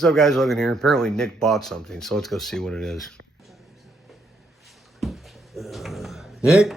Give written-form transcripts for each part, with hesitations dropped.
What's up, guys? Logan here. Apparently Nick bought something, so let's go see what it is. Nick?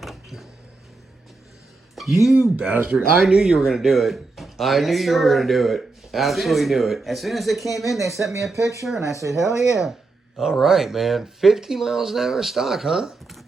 You bastard. I knew you were going to do it. I knew you were going to do it. Absolutely knew it. As soon as it came in, they sent me a picture, and I said, hell yeah. All right, man. 50 miles an hour stock, huh?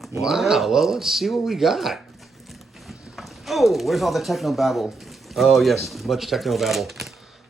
Yeah. Wow. Well, let's see what we got. Oh, where's all the techno babble? Oh, yes. Much techno babble.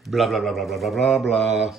Blah, blah, blah, blah, blah, blah, blah, blah.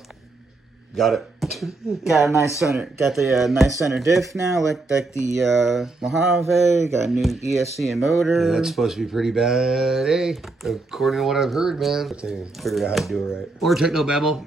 Got it. Got a nice center. Got the nice center diff now, like the Mojave. Got a new ESC and motor. Yeah, that's supposed to be pretty bad, eh? According to what I've heard, man. Figured out how to do it right. More techno babble.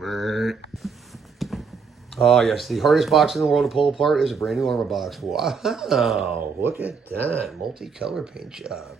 Oh, yes. The hardest box in the world to pull apart is a brand new Arrma box. Wow. Look at that. Multicolor paint job.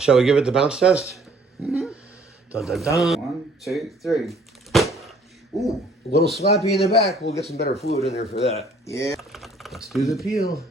Shall we give it the bounce test? Mm-hmm. Dun, dun, dun. 1, 2, 3. Ooh, a little slappy in the back. We'll get some better fluid in there for that. Yeah. Let's do the peel.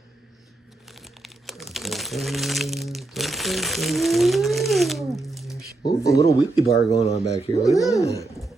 Ooh, a little wheelie bar going on back here. Look at that.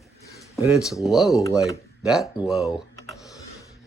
And it's low, like that low.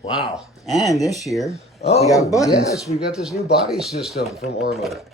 Wow. And this year, oh, we got buttons. Yes, we got this new body system from Arrma.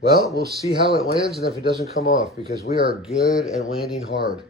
Well, we'll see how it lands and if it doesn't come off, because we are good at landing hard.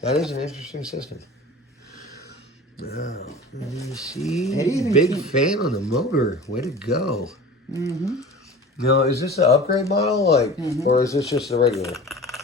That is an interesting system. Now, you see, big fan on the motor. Way to go. Mm-hmm. Now, is this an upgrade model, like, or is this just the regular?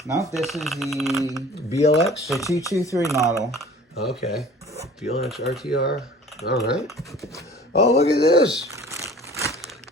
No, this is the BLX? The 223 model. Okay. BLX RTR. All right. Oh, look at this.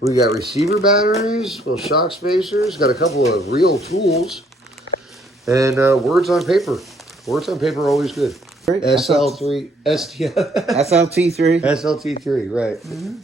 We got receiver batteries, little shock spacers, got a couple of real tools, and words on paper. Words on paper are always good. SL3, SLT3. SLT3, right. Mm-hmm.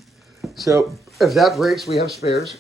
So if that breaks, we have spares.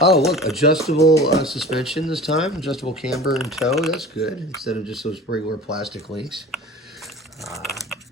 Oh, look, adjustable suspension this time. Adjustable camber and toe. That's good. Instead of just those regular plastic links.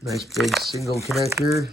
Nice big single connector.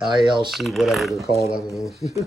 ILC, whatever they're called. I don't know.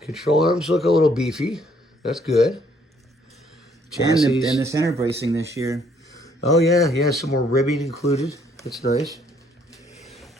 Control arms look a little beefy. That's good. And the center bracing this year. Oh, yeah. Some more ribbing included. That's nice.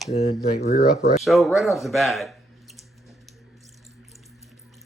And like rear upright. So right off the bat,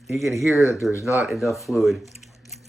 you can hear that there's not enough fluid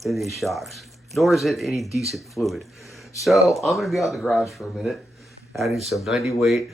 in these shocks, nor is it any decent fluid. So I'm going to be out in the garage for a minute, adding some 90 weight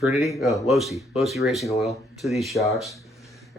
Losi racing oil to these shocks.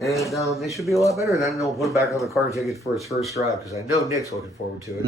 And they should be a lot better. And then I'll put them back on the car ticket for its first drive, because I know Nick's looking forward to it.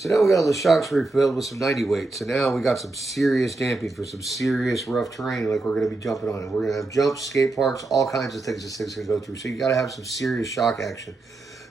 So now we got all the shocks refilled with some 90 weight. So now we got some serious damping for some serious rough terrain, like we're going to be jumping on it. We're going to have jumps, skate parks, all kinds of things this thing's going to go through. So you got to have some serious shock action.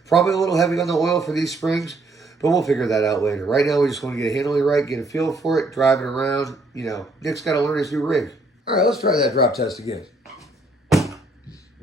Probably a little heavy on the oil for these springs, but we'll figure that out later. Right now we just want to get it handling right, get a feel for it, drive it around. You know, Nick's got to learn his new rig. All right, let's try that drop test again.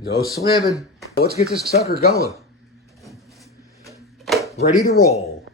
No slamming. Let's get this sucker going. Ready to roll.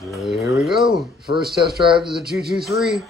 Here we go. First test drive to the 223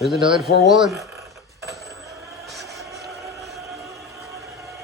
in the 941.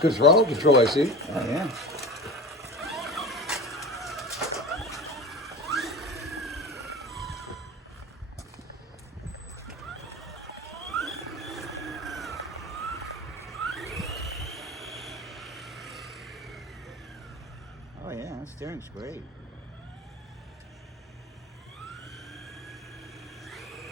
Good throttle control, I see. Oh, yeah. Oh, yeah, that steering's great.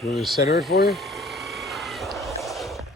You want me to center it for you?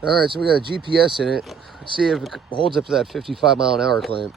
All right, so we got a GPS in it. Let's see if it holds up to that 55 mile an hour clamp.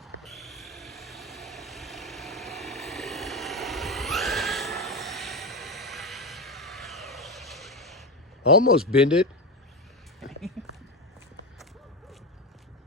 Almost bend it.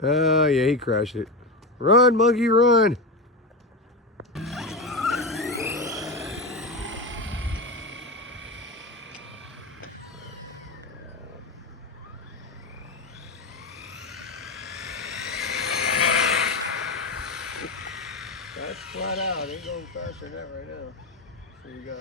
Oh, yeah, he crashed it. Run, monkey, run. That's flat out. Ain't going faster than that right now. So you got.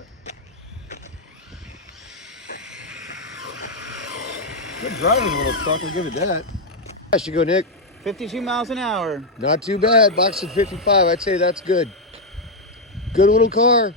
Good driving, little truck. I'll give it that. I should go, Nick. 52 miles an hour. Not too bad. Box at 55. I'd say that's good. Good little car.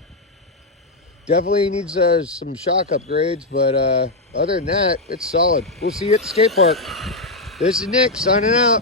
Definitely needs some shock upgrades, but other than that, it's solid. We'll see you at the skate park. This is Nick signing out.